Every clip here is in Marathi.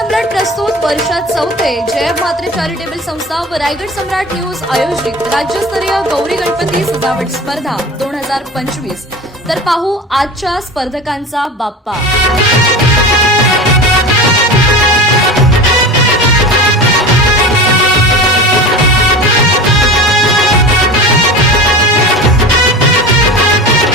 सम्राट प्रस्तुत वर्षात चौथे जय म्हात्रे चॅरिटेबल संस्था व रायगड सम्राट न्यूज आयोजित राज्यस्तरीय गौरी गणपती सजावट स्पर्धा 2025। तर पाहू आजच्या स्पर्धकांचा बाप्पा।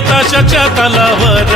ताशाच्या तालावर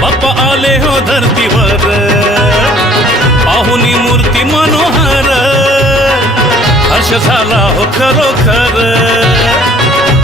बाप्पा आले हो धरतीवर, पाहुनी मूर्ती मनोहर, हर्ष झाला हो खरोखर।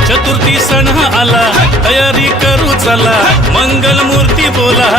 चतुर्थी सण आला, तयारी करू चला, मंगल मूर्ती बोला,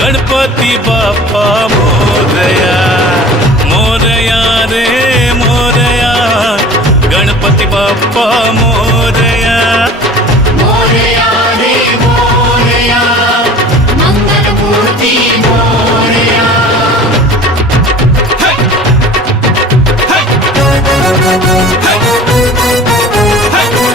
गणपती बाप्पा मोरया, मोरया रे मोरया, गणपती बाप्पा मोरया, मोरया रे मोरया, मंगल मूर्ती मोरया।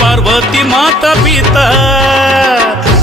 पार्वती माता पिता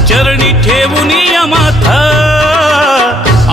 चरणी ठेवून या माथा,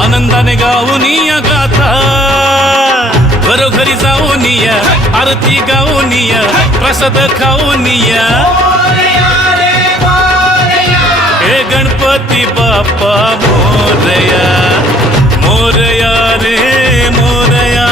आनंदाने गाऊन या गाथा, घरोघरी जाऊन या, आरती गाऊन या, प्रसाद खाऊन या, हे गणपती बाप्पा मोरया, मोरया रे मोरया,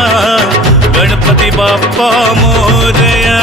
गणपती बाप्पा मोरया।